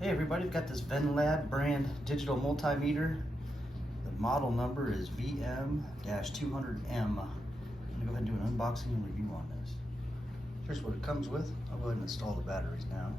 Hey everybody, we've got this VenLab brand digital multimeter. The model number is VM-200M. I'm gonna go ahead and do an unboxing and review on this. Here's what it comes with. I'll go ahead and install the batteries now.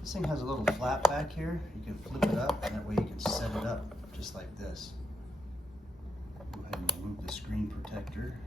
This thing has a little flap back here. You can flip it up and that way you can set it up just like this. Go ahead and remove the screen protector.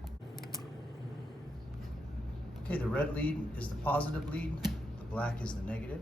Okay, the red lead is the positive lead, the black is the negative.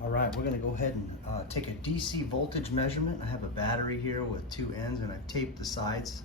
All right, we're gonna go ahead and take a DC voltage measurement. I have a battery here with two ends and I've taped the sides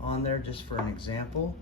on there just for an example.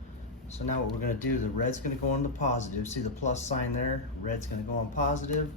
So now what we're gonna do, the red's gonna go on the positive. See the plus sign there? Red's gonna go on positive,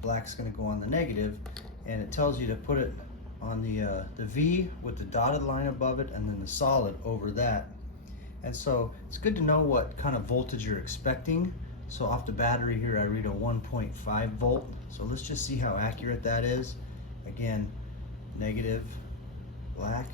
black's gonna go on the negative, and it tells you to put it on the V with the dotted line above it and then the solid over that. And so it's good to know what kind of voltage you're expecting. So off the battery here, I read a 1.5 volt. So let's just see how accurate that is. Again, negative, black.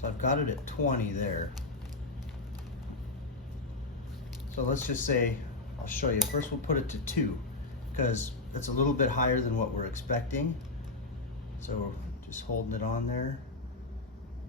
So I've got it at 20 there. So let's just say, I'll show you. First we'll put it to 2 because it's a little bit higher than what we're expecting. So we're just holding it on there.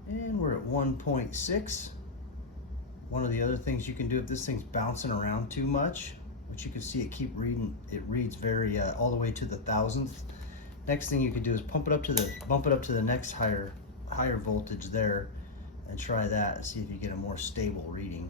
And we're at 1.6. One of the other things you can do if this thing's bouncing around too much, which you can see it keep reading, it reads very all the way to the thousandth. Next thing you can do is bump it up to the next higher voltage there, and try that and see if you get a more stable reading.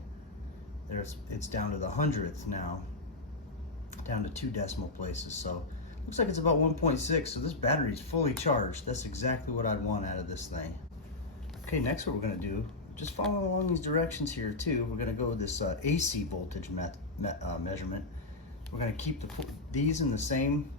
It's down to the hundredth now, down to 2 decimal places. So looks like it's about 1.6. So this battery is fully charged. That's exactly what I'd want out of this thing. Okay, next what we're gonna do, just follow along these directions here too. We're gonna go with this AC voltage measurement. We're gonna keep these in the same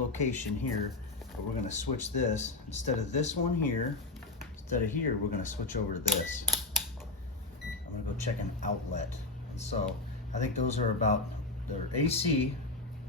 location here, but we're gonna switch this. Instead of this one here, instead of here, we're gonna switch over to this. I'm gonna go check an outlet. And so I think those are about, they're AC,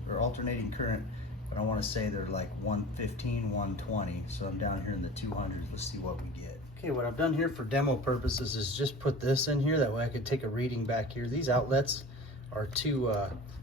or alternating current, but I wanna say they're like 115, 120. So I'm down here in the 200s. Let's see what we get. Okay, what I've done here for demo purposes is just put this in here. That way I could take a reading back here. These outlets are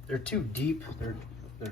they're too deep. They're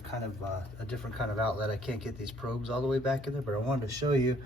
kind of a different kind of outlet. I can't get these probes all the way back in there, but I wanted to show you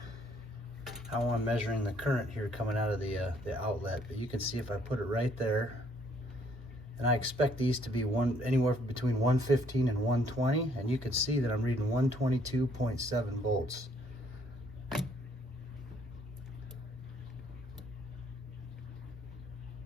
how I'm measuring the current here coming out of the outlet. But you can see if I put it right there, and I expect these to be anywhere between 115 and 120, and you can see that I'm reading 122.7 volts.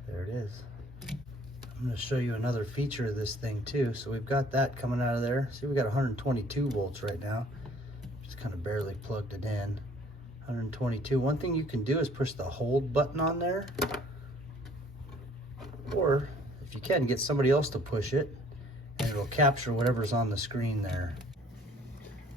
There it is. I'm going to show you another feature of this thing too. So we've got that coming out of there. See, we got 122 volts right now. Just kind of barely plugged it in. 122. One thing you can do is push the hold button on there. Or if you can, get somebody else to push it and it'll capture whatever's on the screen there.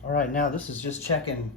All right, now this is just checking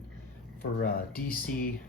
for DC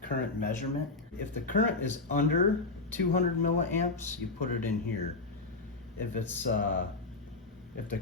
current measurement. If the current is under 200 milliamps, you put it in here. If the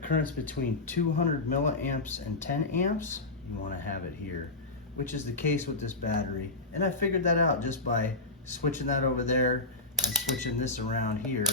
current's between 200 milliamps and 10 amps, you want to have it here, which is the case with this battery. And I figured that out just by switching that over there and switching this around here.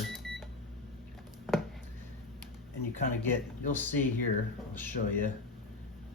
And you kind of get, you'll see here, I'll show you.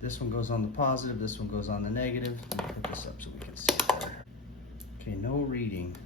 This one goes on the positive, this one goes on the negative. Let me put this up so we can see it better. Okay, no reading.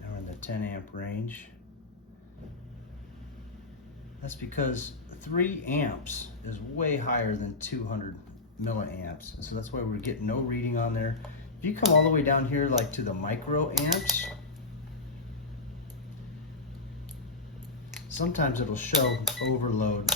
Now we're in the 10 amp range. That's because 3 amps is way higher than 200 milliamps. And so that's why we're getting no reading on there. If you come all the way down here like to the micro amps, sometimes it'll show overload.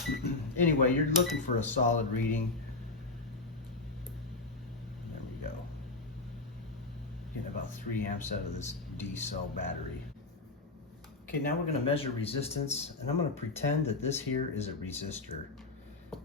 Anyway, you're looking for a solid reading. There we go. Getting about 3 amps out of this D-cell battery. Okay, now we're gonna measure resistance, and I'm gonna pretend that this here is a resistor.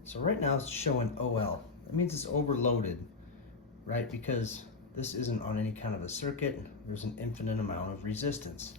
So right now it's showing OL. That means it's overloaded, right? Because this isn't on any kind of a circuit. There's an infinite amount of resistance.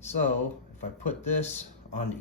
So if I put this on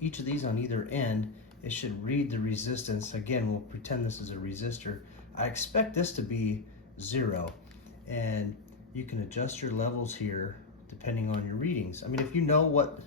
each of these on either end, it should read the resistance. Again, we'll pretend this is a resistor. I expect this to be 0, and you can adjust your levels here depending on your readings. I mean, if you know what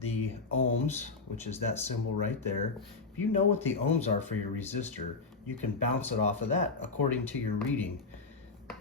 the ohms, which is that symbol right there, if you know what the ohms are for your resistor, you can bounce it off of that according to your reading.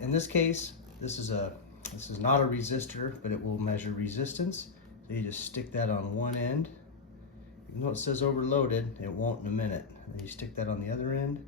In this case, this is not a resistor, but it will measure resistance. So you just stick that on one end. Even though it says overloaded, it won't in a minute. And you stick that on the other end.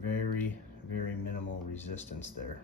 Very, very minimal resistance there.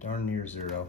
Darn near zero.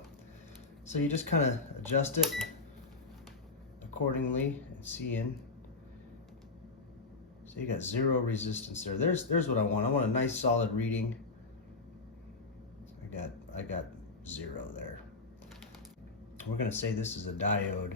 So you just kind of adjust it accordingly and see in. So you got zero resistance there. There's what I want. I want a nice solid reading. I got zero there. We're gonna say this is a diode.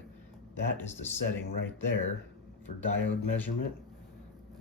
That is the setting right there for diode measurement.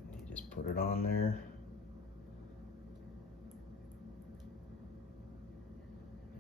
You just put it on there.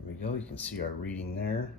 There we go. You can see our reading there.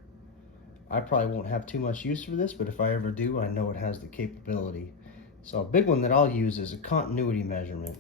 I probably won't have too much use for this, but if I ever do, I know it has the capability. So a big one that I'll use is a continuity measurement.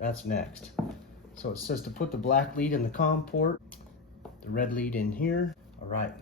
That's next. So it says to put the black lead in the COM port, the red lead in here. All right,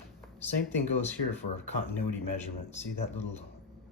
same thing goes here for continuity measurement. See that little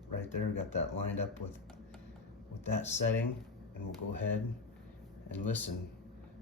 right there? Got that lined up with that setting, and we'll go ahead and listen.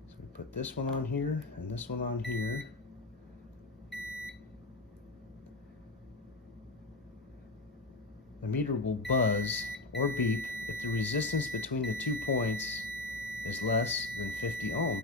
So we put this one on here and this one on here. The meter will buzz or beep if the resistance between the 2 points is less than 50 ohm.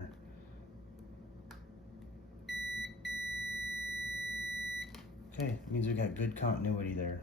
Okay, it means we got good continuity there.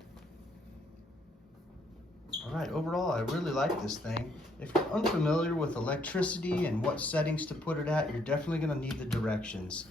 All right, overall, I really like this thing. If you're unfamiliar with electricity and what settings to put it at, you're definitely gonna need the directions.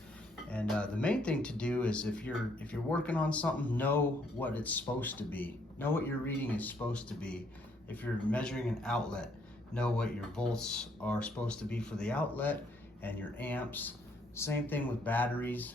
And the main thing to do is if you're working on something, know what it's supposed to be. Know what your reading is supposed to be. If you're measuring an outlet, know what your volts are supposed to be for the outlet and your amps. Same thing with batteries.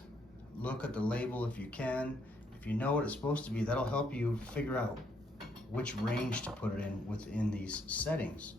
Look at the label if you can. If you know what it's supposed to be, that'll help you figure out which range to put it in within these settings.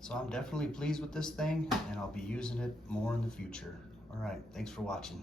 So I'm definitely pleased with this thing, and I'll be using it more in the future. All right, thanks for watching.